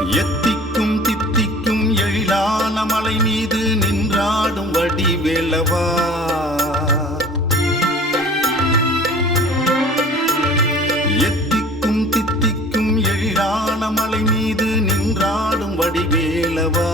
எத்திக்கும் தித்திக்கும் எழிலான மலை மீது நின்றாடும் வடிவேலவா. எத்திக்கும் தித்திக்கும் எழிலான மலை மீது நின்றாடும் வடிவேலவா.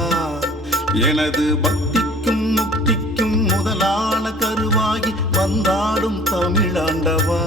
எனது பக்திக்கும் முக்திக்கும் முதலான கருவாகி வந்தாடும் தமிழாண்டவா.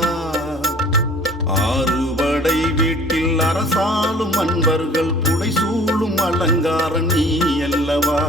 ஆறுபடை வீட்டில் அரசாலும் அன்பர்கள் புடைசூழும் அலங்காரம் நீ அல்லவா.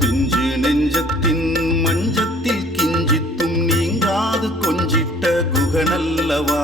பிஞ்சு நெஞ்சத்தின் மஞ்சத்தில் கிஞ்சித்தும் நீங்காது கொஞ்சிட்ட குகனல்லவா.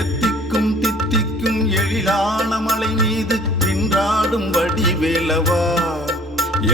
எத்திக்கும் தித்திக்கும் எழிலான மலை மீது நின்றாடும் வடிவேலவா.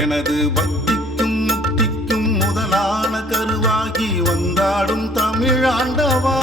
எனது பக்திக்கும் முக்திக்கும் முதலான கருவாகி வந்தாடும் தமிழாண்டவா.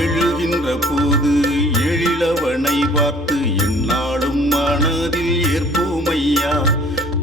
எழுகின்ற போது எழிலவனை பார்த்து எந்நாளும் மனதில் ஏற்போமையா.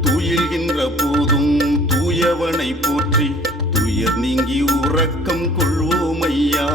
துயில்கின்ற போதும் தூயவனை போற்றி துயர் நீங்கி உறக்கம் கொள்வோமையா.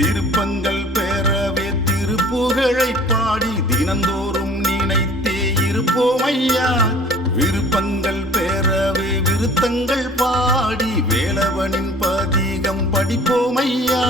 திருப்பங்கள் பெறவே திருப்புகழை பாடி தினந்தோறும் நினைத்தே இருப்போமையா. விருப்பங்கள் பெறவே விருத்தங்கள் பாடி வேலவனின் பதிகம் படிப்போமையா.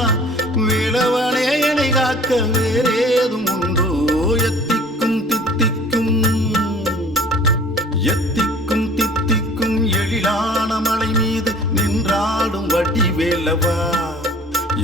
வேலவனே என்னை காக்க வேறேதும் உண்டோ. எத்திக்கும் தித்திக்கும் எத்திக்கும் தித்திக்கும் எழிலான மலை மீது நின்றாடும் வடிவேலவா.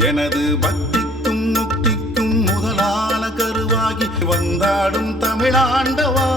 எனது பக்திக்கும் முக்திக்கும் முதலான கருவாகி வந்தாடும் தமிழாண்டவா.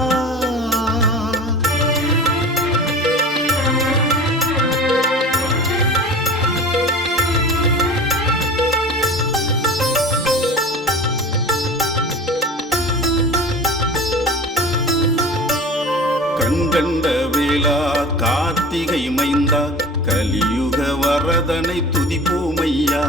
கண்கண்ட வேளா கார்த்திகை மைந்தா கலியுக வரதனை துதிப்போமையா.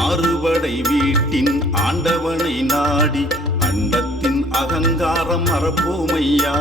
ஆறுபடை வீட்டின் ஆண்டவனை நாடி அண்டத்தின் அகங்காரம் மறப்போமையா.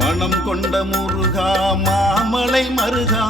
மனம் கொண்ட முருகா மாமலை மருகா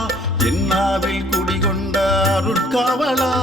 என்னாவில் குடிகொண்ட அருட்காவலா.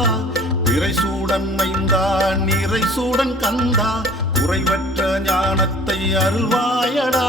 பிறைசூடன் மைந்தா நிறைசூடன் கந்தா குறைவற்ற ஞானத்தை அருள்வாயடா.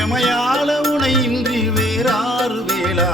எமையால உனை இன்றி வேறாறு வேளா.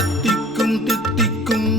எத்திக்கும் தித்திக்கும்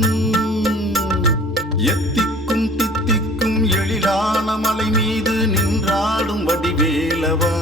எத்திக்கும் தித்திக்கும் எழிலான மலை மீது நின்றாடும் வடிவேலவா.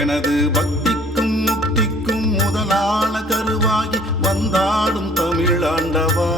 எனது பக்திக்கும் முக்திக்கும் முதலான கருவாகி வந்தாடும் தமிழாண்டவா.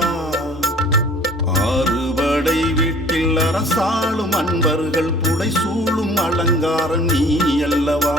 ஆறுபடை வீட்டில் அரசாளும் அன்பர்கள் புடைசூழும் அலங்காரம் நீ அல்லவா.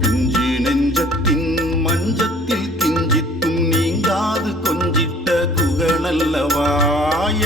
பிஞ்சு நெஞ்சத்தின் மஞ்சத்தில் கிஞ்சித்தும் நீங்காது கொஞ்சிட்ட குகனல்லவா.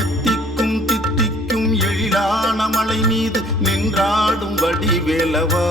எத்திக்கும் தித்திக்கும் எழிலான மலை மீது நின்றாடும் வடிவேலவா.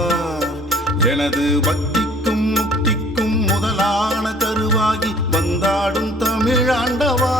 எனது பக்திக்கும் முக்திக்கும் முதலான கருவாகி வந்தாடும் தமிழாண்டவா.